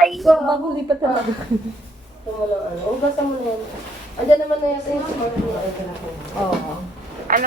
Ay. So, bago lipat talaga. Ito mo lang ano. Hugasan mo na yan. Andiyan naman na yan sa inyo. Oo. Ano,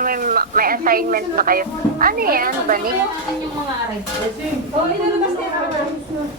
may assignment na kayo? Ano yan, Bani? Yung mga aray. Oo, ilalabas kayo na.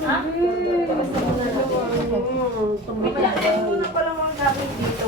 Ha? Tumigyan mo na pala mga gamit dito.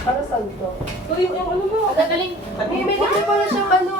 Para saan to? So, yung ano mo? May binigay pala siyang ano.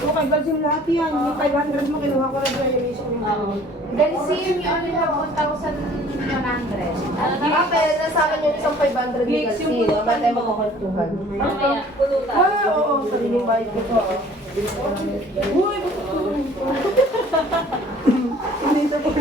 Okay, ba't yung lahat yan? Yung 500 mo, kinuha ko na graduation yung Oo. Then see you only have 1,100. Okay, nasa akin yung isang 500 legal fee. Naman tayo magkakwentuhan. Mamaya, pulutan. Oo, sariling bayad ko to. Uy,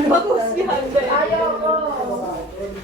Bagus yan. ayaw ko.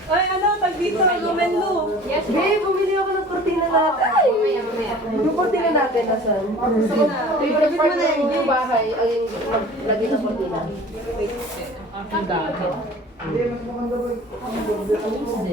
Ay, ano, pag dito, lumenlo. Yes, Babe, bumili ako ng kortina natin. Ay! Yung kortina natin, nasan? Favorite part ng bahay, ay lagay ng kortina.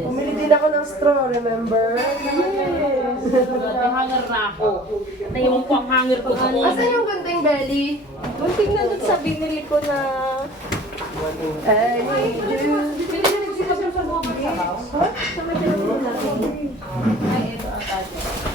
Bumili din ako ng straw, remember? Yes! Hanger na ako. Na yung pang hanger ko doon. Asan yung gandang belly? Munting na doon sa binili ko na... I need you.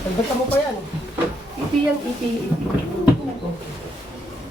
Basta mo pa yan. Ipi yan, ipi.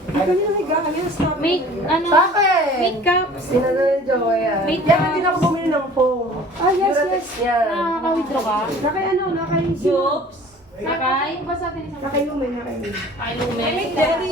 Kami na higaan yan, stop. May, ano, Sa akin! makeup. Sinalo ni Joya. Wait Kaya lang. hindi na ako bumili ng phone. Ah, yes, Duratex yes. yan. Nakaka-withdraw ka? Nakay ano, nakay Jobs. Nakay. Nakay lumen, nakay lumen. Ay, lumen. Ay, Jerry.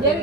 Jerry.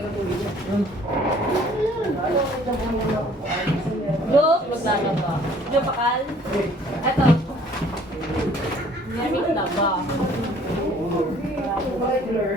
Jobs. Maglala ba? Job bakal. Eto. Jerry na ba? Regular.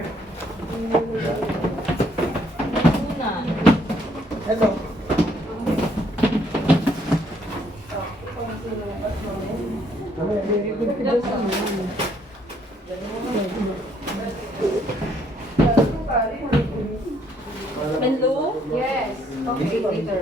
Una. Hello. Menlo. Yes. Okay, later.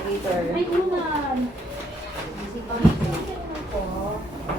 Later. Ay, unan.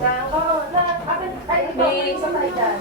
Saan ko? Ay, ikaw. Isa tayo dyan.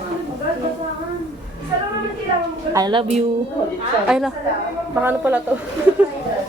Isa lang naman kailangan mo. I love you. Ay, la. Baka ano pala to?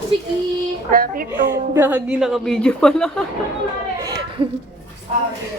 Sige. Love you too. Gagi, naka-video pala.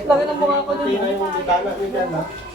Laki ng mukha ko dun.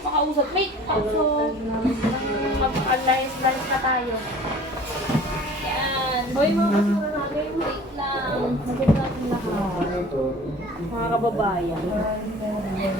Makausap. Wait. Also, mag-alliance na tayo. Yan. Hoy, mga kasura natin. Wait lang. Maganda natin lahat. Mga kababayan.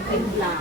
Wait lang.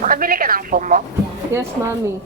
Makabili ka ng phone mo? Yes, mami.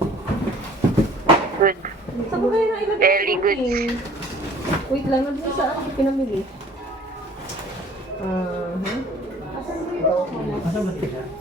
Good. Saan ko kayo na ilagay? Very good. Wait lang, nandun sa akin pinamili.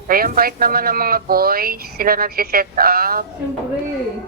Ay, ang bait naman ng mga boys. Sila nagsiset up. Siyempre.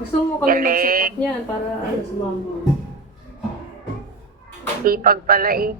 Gusto mo kami Galing. mag-set up niyan para ano sa mama. Sipag pala eh.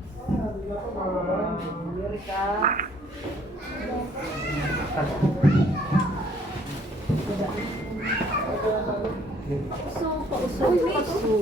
So, pausok.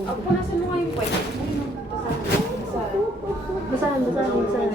Ako nasa mo ngayon po. Basahan, basahan, basahan.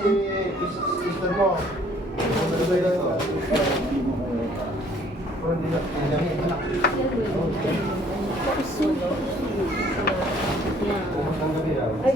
Ay,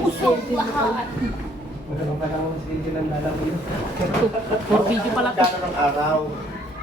Usok lahat. for video pala to. ng araw.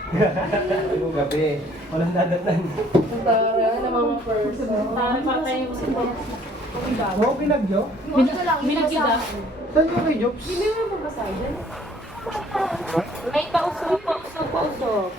Ano gabi? Walang dadatan. Ang tara ng mga person. Tari pa tayo sa Oo, binagyo? binagkida. Saan yung kay Jobs? May pausok, pausok, pausok.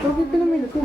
Bakit pinamili ko?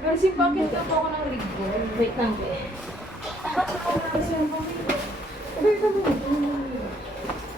Kasi bakit ka po ako ng rigo? Wait lang.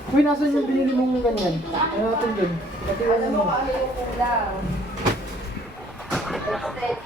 Uy, nasan yung binili mong ganyan? Ano natin dun? Pati wala mo. Ano yung kulang?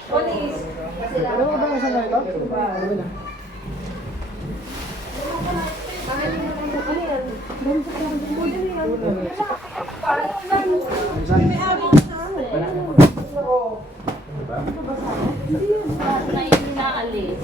Police. Ano ba ang isang ito? Ano na? Na yung naalis.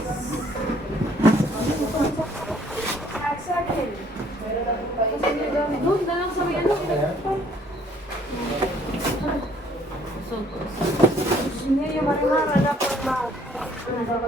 Doon na lang sa may ano. Hindi yung marimara na po na.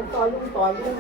Talong-talong.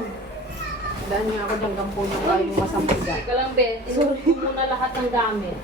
Dahil nga ako dyan kampunong kayong masampuga. Teka lang, Ben. Tinurot ko muna lahat ng gamit.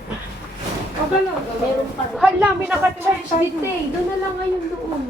Okay lang. Meron pa. Hala, may naka-charge dito eh. Doon na lang ngayon doon.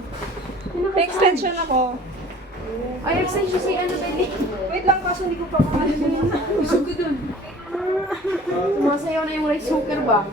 Extension ako. Ay, extension si ano, Beli. Wait lang, kaso hindi ko pa makalimutan. Gusto ko doon. Sumasayaw na yung rice cooker ba?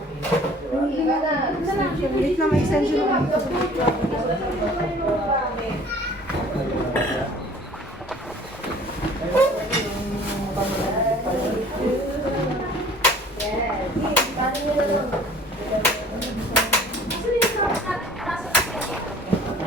Wait lang, may extension ako.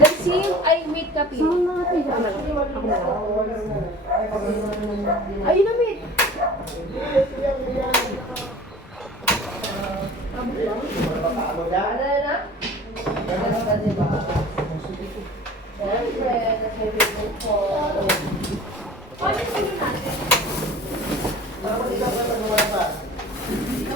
Dancing, ay wait ka, Pete. Ayun na, Pete.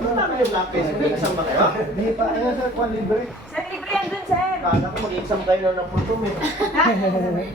Ano namin yung lapis? Mag-exam ba kayo? Hindi pa, ayun sir, kwan libre. Sir, libre yan dun, sir. Kala ko mag-exam kayo na ng pultum eh.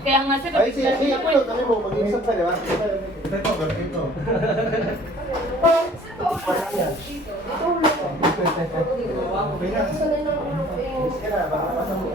Kaya nga, sir, Ay, sige, ako lang, kami mo, mag-exam ka, di ba? Ito, ganito. Sige na, baka masa mo.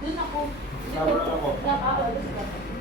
Doon ako. Sama lang ako.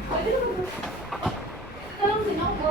Pwede naman. Ito lang din ako.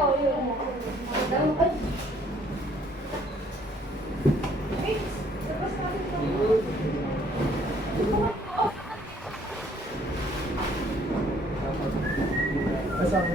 Kasama.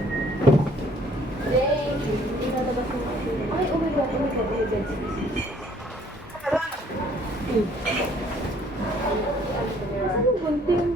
Ay, oh my God, oh my God, oh my God. Anong gunting?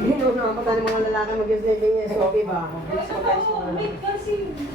Hindi naman nakapata ng mga lalaki mag-sending yung SOP ba?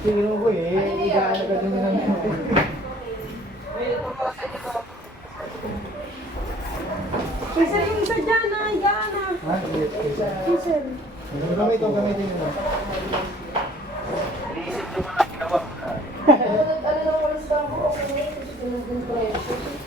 Tingin ko eh, igaalaga din namin. Sir, yung isa dyan na, yan na. Ha? Sir. Gamitin nyo na. Ano lang ko sa ako, okay na yun. Susunod din ko yun.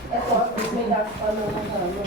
Eto, may last pa naman sa ano.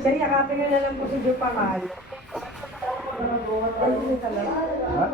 Sir, yakapin nyo na lang po si Joe Pamal. Ay, hindi talaga. Ha?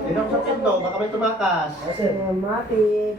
Tinong sa pinto, baka may tumakas. Mati.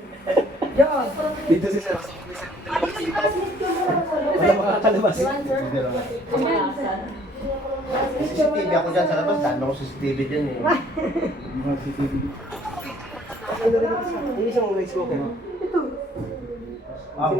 Joe. Dito si sir. Wala makakalabas. CCTV ako dyan sa labas, dami ako CCTV dyan eh. Mga CCTV. Yung isang rice cooker. Wow.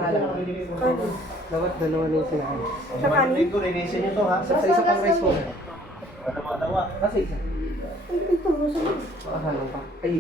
Dapat dalawa na yung sinahan. Sa kanin? Ko, release nyo to ha. Sa isa pang rice cooker. Dalawa. Kasi isa. Ito, masama. Makahalang pa. Ay,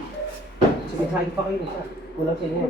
sige, kain pa kayo isa. Kulang sa inyo.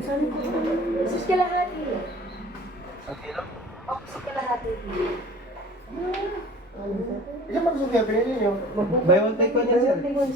Sus kalahati. Ang kilo? Sus kalahati. Ilan ba gusto kaya pinili nyo? Buy one take one yan, sir.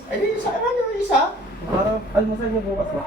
Ay, di, isa ano nyo, isa? Para almusal nyo bukas ba?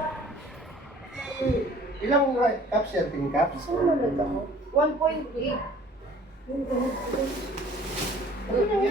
Ilang cups yan? 10 cups? 1.8.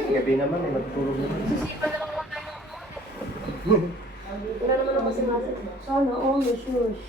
Gabi naman eh, matutulog naman. Sisipan na lang mo tayo ng kumain. Wala naman ako sinasip. Sana, oh, may shoes.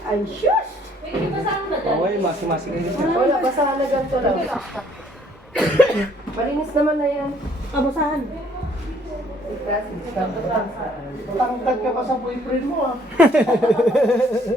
Ay, shoes! Pwede ba saan ba dyan? Okay, masi-masi kayo. Wala, basahan na ganito lang. Malinis naman na yan. Abasahan. Tangkad ka pa sa boyfriend mo ah.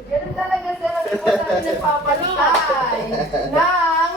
Ganun talaga sir, ang ikaw namin nagpapalitay. Nang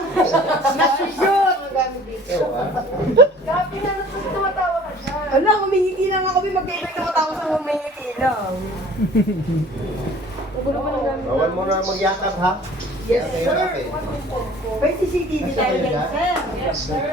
nasushoot. Grabe na, tumatawa ka dyan. Ala, humingiti lang ako. Magkaiba ka matapos ang humingiti lang. Nagulo pa lang namin. Bawal mo na magyakap ha? Yes, Kaya sir. kayo, May CCTV tayo dyan, sir. Yes, sir.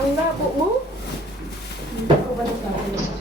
Ang labo mo? Ako ba ng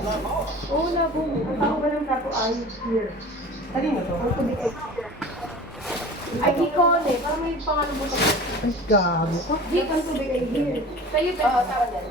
labo? Oo, labo mo. Ang tao ba ng kato ay here. Kanino to? Ang tubig ay Ay, Gicon eh. Parang may pangalan mo to. Ay, gago ka. Gicon ang tubig ay here. Sa'yo, pero. Oo, tama yan.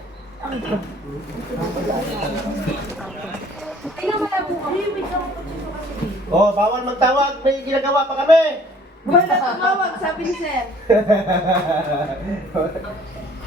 Tingnan mo labo ka. Wait lang ako dito kasi dito. Oh, bawal magtawag, may ginagawa pa kami. Wala tumawag, sabi ni sir.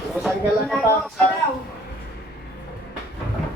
Kung saan ka lang Ginagawa ko kapag daw.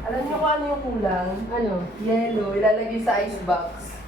Alam niyo kung ano yung kulang? Ano? Yellow. Ilalagay sa ice box.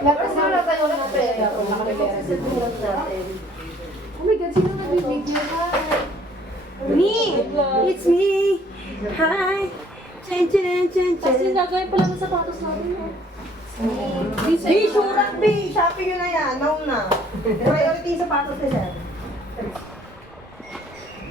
Kasi wala tayo ng pera. Nakalagay sa tulad natin. Oh my God, sino nagbibigay? Me! It's me! Hi! Chen chen chen chen! Kasi nagay pala ng sapatos natin. Di, surat, B. Shopping nyo na yan. Nauna na. Priority yung sapatos na yan.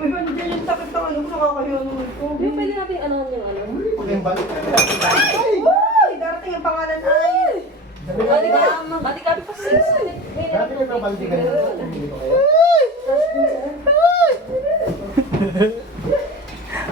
Uy, ba't dyan yung takit ng ano ko nakakayo naman ito? Yung pwede natin ano yung ano? Okay, balik. Uy, darating ang pangalan ay. Bati ka pa sis. Dati may mabaldi kayo. Dito kayo.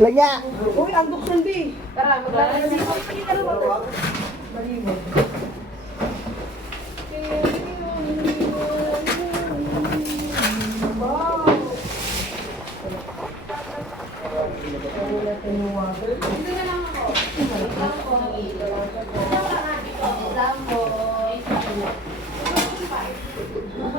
Lagya! Uy, ang buksan, B. Tara, maglalagay sa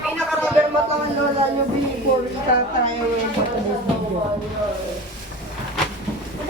Pinaka-rubber mat lang ang lola nyo, B. For tayo yung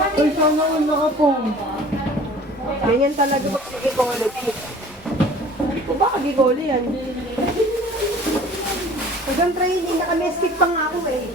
Ay, sana all nakapong. ganyan talaga pag sige ko ulit. Kung baka gigoli yan. Hanggang training, naka-meskit pa nga ako eh.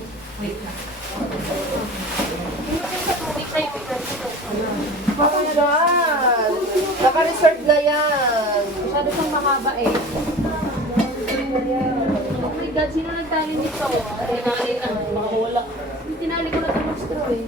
Oh my God! Naka-reserve na yan. Masyado siyang mahaba eh. Oh my God, sino nagtali nito? Tinali na, baka wala. Tinali ko na ito ng straw eh.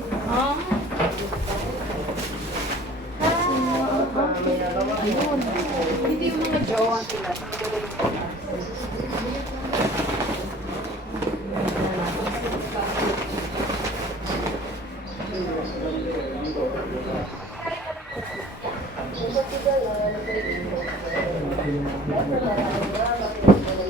Dito yung mga jowa sila.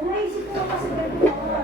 Naisip ko kasi ganito ako na.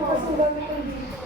Kasi gamit ko dito.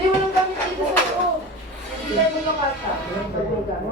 Hindi, walang gamit dito sa loob. Hindi tayo makakata.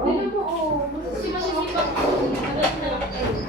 Dito mo, oh. Kasi masisipag ko. Magal na lang kayo.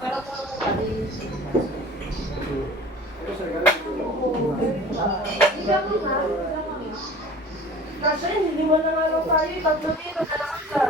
Para po ako kali. Kasi hindi mo na nga lang tayo. Tatlo dito, dalawa ka.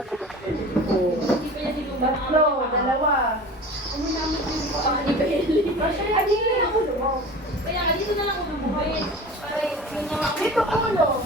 Hindi pa yan dilumba. Tatlo, dalawa. Kasi hindi na ako lumaw. Kaya nga, dito na lang ako lumubin. Para yung mga... Dito ulo.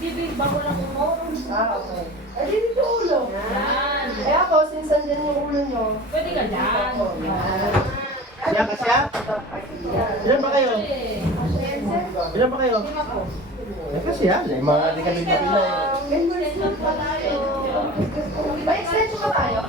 Bibig, bago lang ako. Okay. Eh, dito ulo. Yan. Eh ako, since andyan yung ulo nyo. Pwede ka dyan. Siya ka siya? Ilan ba kayo? Ilan ba kayo? Eh kasi yan, eh, mga di kami kapila eh. May extension ba tayo?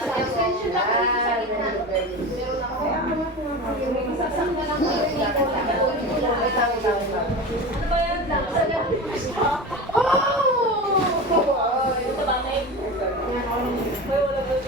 Extension lang dito sa gitna. Meron ako. Sasang na lang tayo. Ano ba yan lang?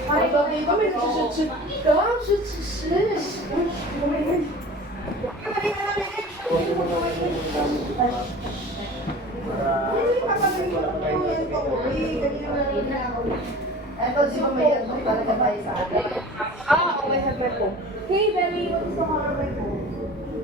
Ay, babi ba may nagsusut-sut ka? Sut-sut. Eto, di ba may yan talaga tayo sa atin? Oh, I have my phone. Hey, Belly, what is the color of my phone?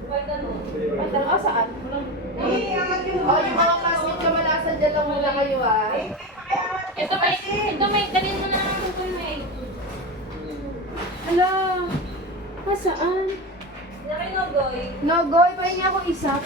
White ano? White ano? Saan? Oh, yung mga classmate ka malasan dyan lang muna kayo ah. Ito may, dalhin mo na ang tutol may. Hala, nasaan? Nakay Nogoy. Nogoy, pahingi ako isa.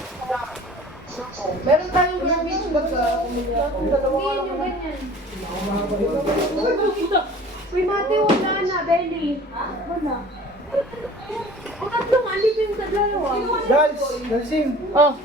Meron tayong beach bag ka. Hindi yun yung ganyan. Uy, Mate, wala na, Belly. Wala. Ang tatlong alip yung dalawa. Guys! Dalsim! Oh.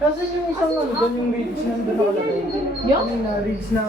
Kasi yung isang ano, doon yung reeds na doon nakalagay. Yung? Yung reeds na...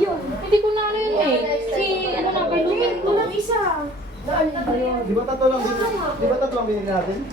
Yun. Hindi ko na ano yun eh. Si, ano lang, kay Lumen to. Isa. Di ba tatlo lang binili natin?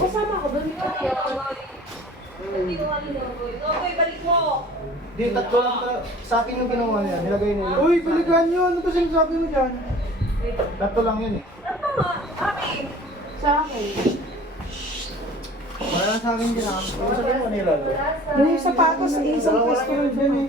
Kasama ko doon. Hindi ko ano Nogoy. Nogoy, balik mo. Di, tatlo lang sa akin yung ginawa niya. Nilagay niya. Uy, balikan nyo. Ano ba sinasabi mo dyan? Tatlo lang yun eh. Sa akin. Wala lang sa akin din ah. Ano sa ginawa nila? Yung sapatos sa isang restaurant dyan eh.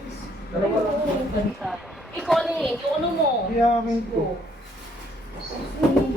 Ikaw ano eh, yung ano mo. Hindi akin to.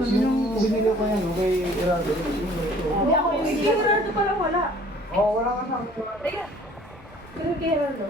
Yung binili ko yan, okay, Gerardo. Hindi ako yung Si Gerardo pala wala. Oo, wala ka sa akin. Pero kay Gerardo.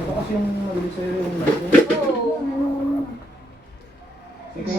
Ito kasi yung nabili sa'yo yung Sige,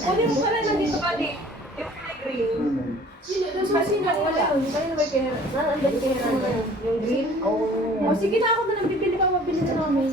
Kunin mo pala nandito ka di. Yung kulay green. Sino wala? Sino ba kay Gerardo? Nandun kay Gerardo? Yung green? O sige na ako na lang, bibili ka, mabili na namin.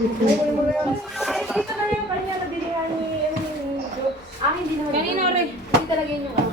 Ay, ito na yung kanya nabilihan ni Ah, hindi naman. Kanina rin. Hindi talaga yun yung ano.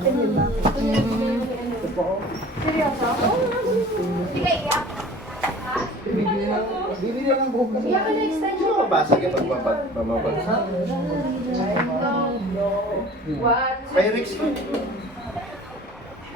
Seryoso? Hindi ka iyak. bibili lang bukas. Iyak ka na extension. Ano mabasag yung pamabagsak? What? Pyrex ko.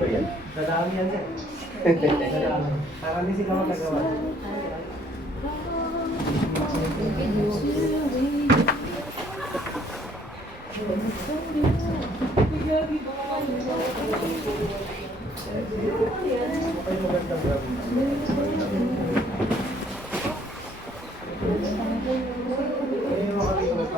Ayan. Dadami yan siya. Parang di sila makagawa.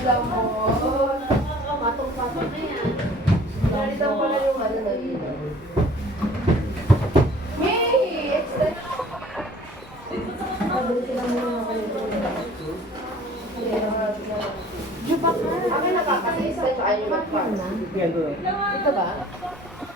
Alam mo. Patong-patong na yan. Narito pala yung ano na yun. Yay! Extension. Akin nakaka-extension. Ayaw yung mag-farm na. Yan doon. Ito ba?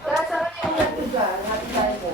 Kaya sa akin yung nato dyan. Happy tayo po.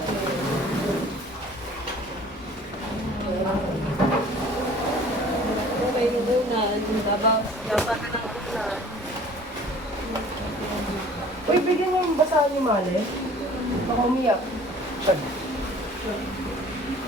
Okay, yung una. Dapat na ng una. Uy, bigyan mo yung basahan ni Male. Baka umiyak.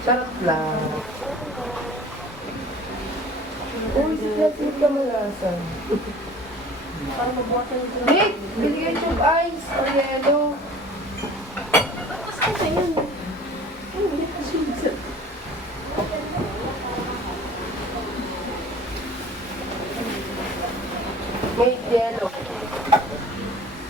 Sarap lang. Uy, sinasip ka malasan. Nick, bigyan yung ice. Arielo. May yellow.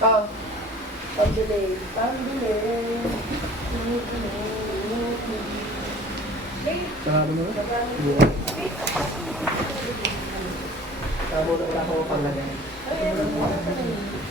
Oh. Pambili. Sarado mo na? Tamo na wala akong panglagay.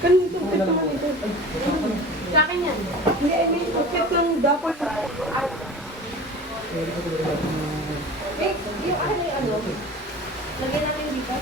Kanito, ito lang ito. Sa akin yan. Hindi, I mean, bakit lang dapat Eh, yung ano yung ano? Lagyan natin dito.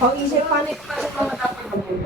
ang isip panit mga dapat gawin.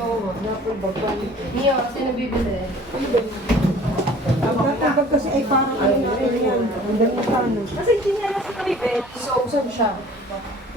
Oo, dapat bagwan. Niyo, sino bibili? Ang dapat kasi ay parang ano yan. Ang dami kano. Kasi hindi niya nasa kalibet. So, usap siya.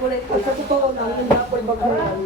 At sa totoo lang, yung dapat bagwan.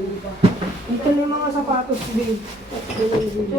Ito na yung mga sapatos, babe.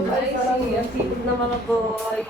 Ay, ang silog na mga boys.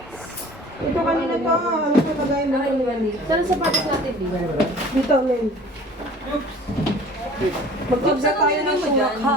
Ito kanina to, ano ito lagay na Saan sa sapatos natin, di ba? dito, Len. Mag-observe tayo ng sumak, ha?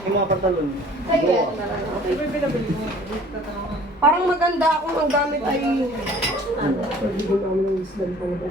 Yung mga pantalon. Sige. Parang maganda akong ang gamit ay... Pagiging ako ng islam pala ba?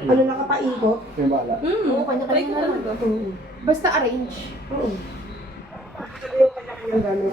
Ano, nakapaikot? Yung bala. Oo, kanya-kanya na lang. Basta arrange. Oo. Ito yung kanya-kanyang gamit.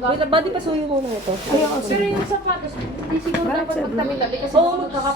Wait, body pasuyo muna ito. Ayaw kasi. Pero yung sapatos, hindi siguro dapat magtabi-tabi kasi Oo, magkakapal.